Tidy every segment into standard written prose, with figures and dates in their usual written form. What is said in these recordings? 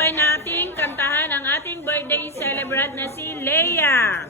sabay nating kantahan ang ating birthday celebrant na si Leia.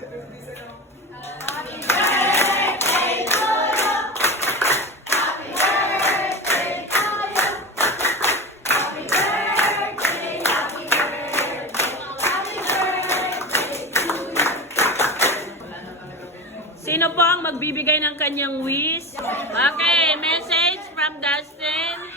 Sino po ang magbibigay ng kanyang wish? Okay, message from Dustin.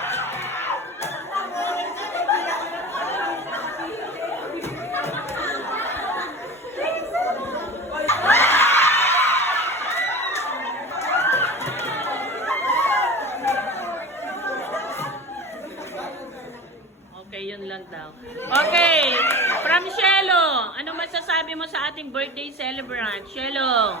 Okay, yun lang daw. Okay, from Shelo, ano masasabi mo sa ating birthday celebrant? Shelo.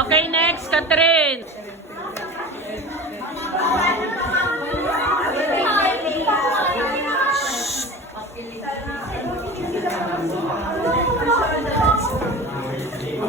Okay, next, Catherine.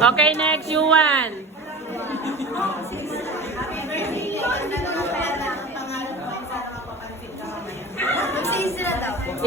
Okay, next, Yuan.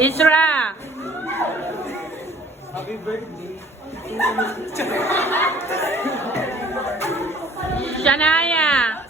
Isra. Happy birthday. Shania.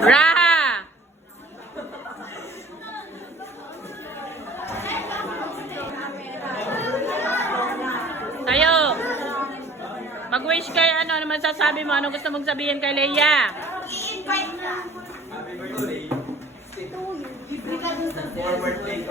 Raha. Tayo. Mag-wish kay ano masasabi mo? Ano gusto mong sabihin kay Leia? Happy birthday. Forward take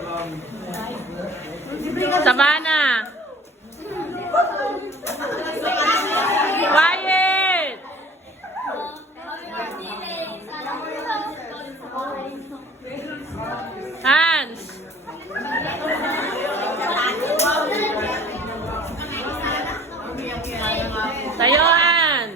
Savannah. Quiet. Hans. Tayo, Hans.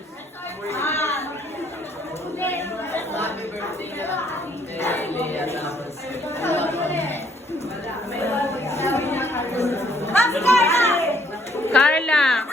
Carla.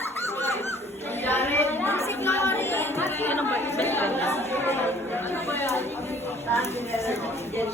Sino ba? Best friend niya?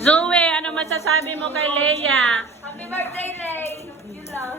Zoe, ano masasabi mo kay Leia? Happy birthday, Lay! You love.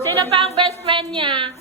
Sino pa ang best friend niya?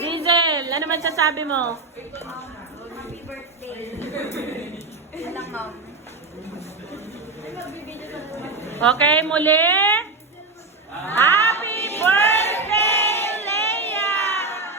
Diesel, ano masasabi mo? Happy birthday. Walang mom. Okay, muli. Happy birthday, Leia!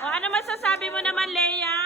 O ano masasabi mo naman, Leia?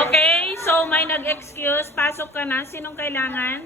Okay, so may nag-excuse. Pasok ka na. Sinong kailangan?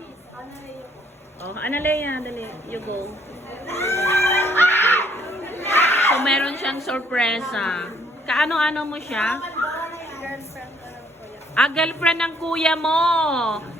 Oh, ano Leia? Dali, you go. So meron siyang sorpresa. Kaano-ano mo siya? Ah, girlfriend ng kuya mo.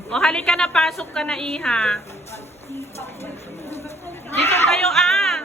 O halika na, pasok ka na, iha. Dito kayo, ah.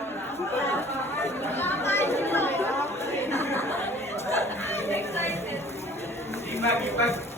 Ipag-ipag.